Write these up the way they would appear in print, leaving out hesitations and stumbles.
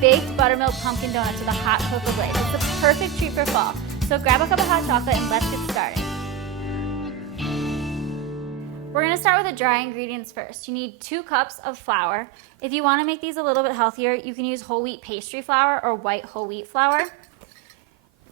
baked buttermilk pumpkin donuts with a hot cocoa glaze. It's the perfect treat for fall. So grab a cup of hot chocolate and let's get started. We're gonna start with the dry ingredients first. You need 2 cups of flour. If you wanna make these a little bit healthier, you can use whole wheat pastry flour or white whole wheat flour.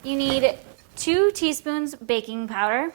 You need 2 teaspoons baking powder,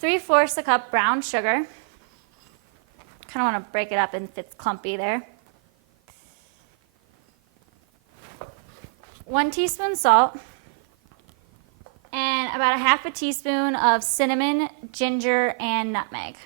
3/4 a cup brown sugar. Kinda wanna break it up if it's clumpy there. 1 teaspoon salt, and about a 1/2 teaspoon of cinnamon, ginger, and nutmeg.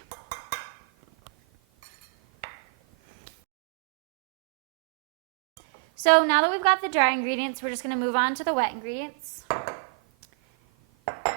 So now that we've got the dry ingredients, we're just going to move on to the wet ingredients.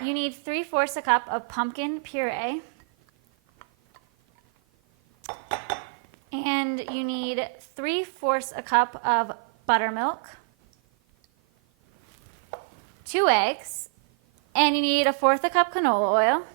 You need 3/4 a cup of pumpkin puree, and you need 3/4 a cup of buttermilk, 2 eggs, and you need 1/4 a cup canola oil,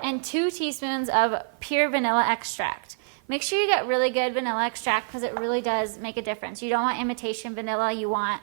and 2 teaspoons of pure vanilla extract. Make sure you get really good vanilla extract because it really does make a difference. You don't want imitation vanilla, you want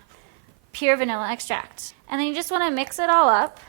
pure vanilla extract. And then you just want to mix it all up.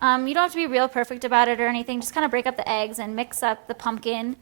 You don't have to be real perfect about it or anything, just kind of break up the eggs and mix up the pumpkin.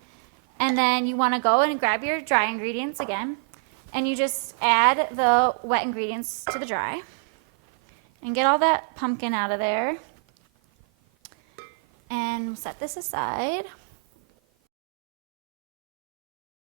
And then you want to go and grab your dry ingredients again, and you just add the wet ingredients to the dry. And get all that pumpkin out of there. And set this aside.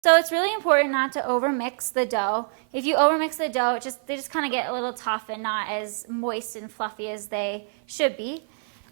So it's really important not to overmix the dough. If you overmix the dough, they just kind of get a little tough and not as moist and fluffy as they should be.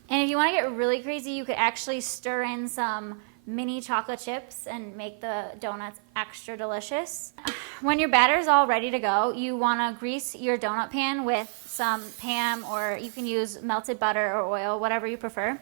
And if you want to get really crazy, you could actually stir in some mini chocolate chips and make the donuts extra delicious. When your batter is all ready to go, you want to grease your donut pan with some Pam, or you can use melted butter or oil, whatever you prefer.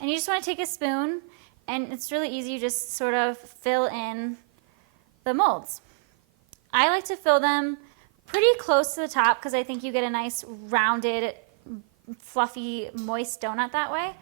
And you just want to take a spoon, and it's really easy. You just sort of fill in the molds. I like to fill them pretty close to the top because I think you get a nice rounded, fluffy, moist donut that way.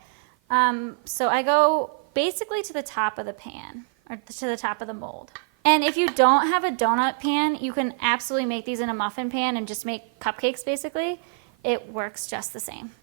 So I go basically to the top of the pan, or to the top of the mold. And if you don't have a donut pan, you can absolutely make these in a muffin pan and just make cupcakes basically. It works just the same.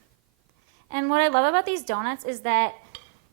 And what I love about these donuts is that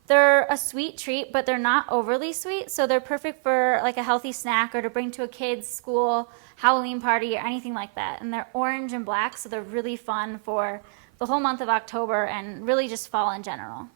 they're a sweet treat, but they're not overly sweet, so they're perfect for like a healthy snack or to bring to a kid's school Halloween party or anything like that. And they're orange and black, so they're really fun for the whole month of October and really just fall in general.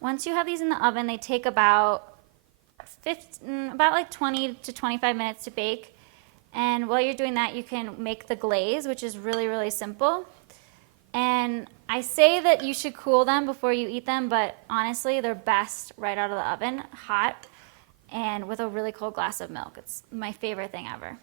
Once you have these in the oven, they take about like 20 to 25 minutes to bake. And while you're doing that, you can make the glaze, which is really, really simple. And I say that you should cool them before you eat them, but honestly, they're best right out of the oven, hot, and with a really cold glass of milk. It's my favorite thing ever.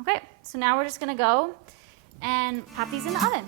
Okay, so now we're just gonna go and pop these in the oven.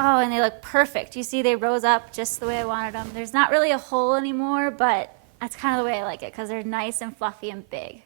Oh, and they look perfect. You see, they rose up just the way I wanted them. There's not really a hole anymore, but that's kind of the way I like it because they're nice and fluffy and big.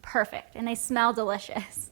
Perfect, and they smell delicious.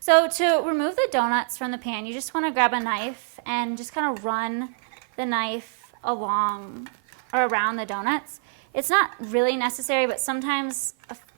So to remove the donuts from the pan, you just want to grab a knife and just kind of run the knife along or around the donuts. It's not really necessary, but sometimes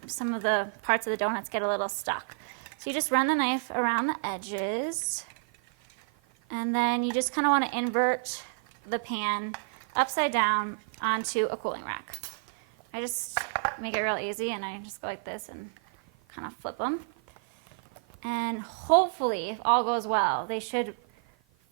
some of the parts of the donuts get a little stuck. So you just run the knife around the edges, and then you just kind of want to invert the pan upside down onto a cooling rack. I just make it real easy, and I just go like this and kind of flip them. And hopefully, if all goes well, they should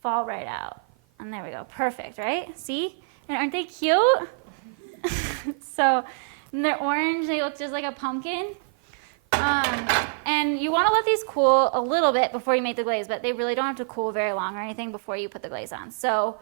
fall right out. And there we go. Perfect, right? See? And aren't they cute? So, and they're orange. They look just like a pumpkin. And you want to let these cool a little bit before you make the glaze, but they really don't have to cool very long or anything before you put the glaze on. So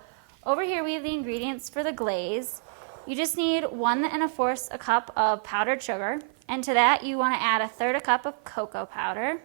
over here we have the ingredients for the glaze. You just need 1 1/4 a cup of powdered sugar, and to that you want to add 1/3 a cup of cocoa powder.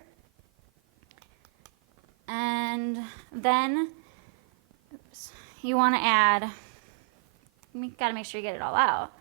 And then you want to add, you got to make sure you get it all out.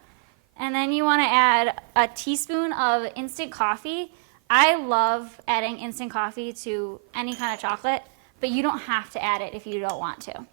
And then you want to add a teaspoon of instant coffee. I love adding instant coffee to any kind of chocolate, but you don't have to add it if you don't want to.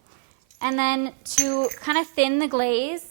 And then to kind of thin the glaze,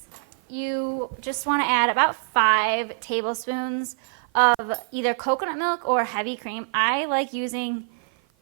you just want to add about 5 tablespoons of either coconut milk or heavy cream. I like using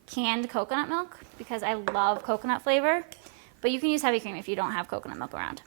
canned coconut milk because I love coconut flavor, but you can use heavy cream if you don't have coconut milk around.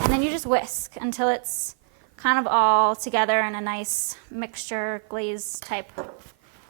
And then you just whisk until it's kind of all together in a nice mixture glaze type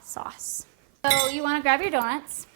sauce. So you want to grab your donuts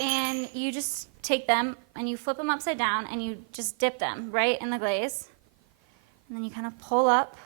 and you just take them and you flip them upside down and you just dip them right in the glaze. And then you kind of pull up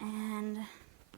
and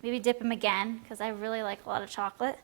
maybe dip them again because I really like a lot of chocolate.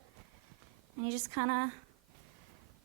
And you just kind of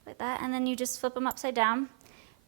like that, and then you just flip them upside down.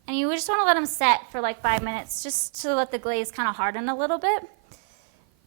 And you just want to let them set for like 5 minutes just to let the glaze kind of harden a little bit.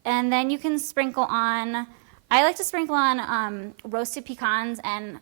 And then you can sprinkle on, I like to sprinkle on roasted pecans and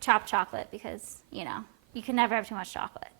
chopped chocolate because, you know, you can never have too much chocolate.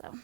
So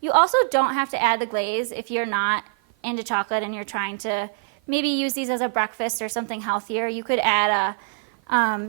you also don't have to add the glaze if you're not into chocolate and you're trying to maybe use these as a breakfast or something healthier. You could add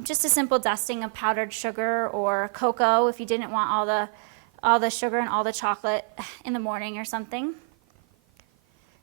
just a simple dusting of powdered sugar or cocoa if you didn't want all the sugar and all the chocolate in the morning or something.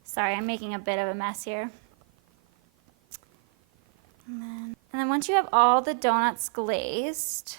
Sorry, I'm making a bit of a mess here. And then once you have all the donuts glazed,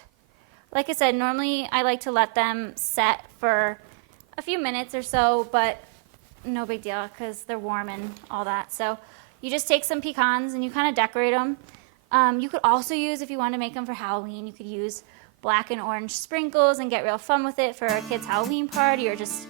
like I said, normally I like to let them set for a few minutes or so, but no big deal because they're warm and all that. So you just take some pecans and you kind of decorate them. You could also use, if you want to make them for Halloween, you could use black and orange sprinkles and get real fun with it for a kid's Halloween party, or just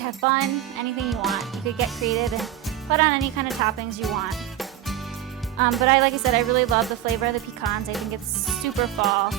have fun, anything you want. You could get creative and put on any kind of toppings you want. But like I said, I really love the flavor of the pecans. I think it's super fall.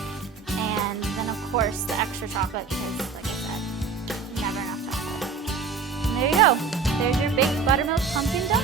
And then of course the extra chocolate because, like I said, never enough chocolate. And there you go. There's your baked buttermilk pumpkin dough.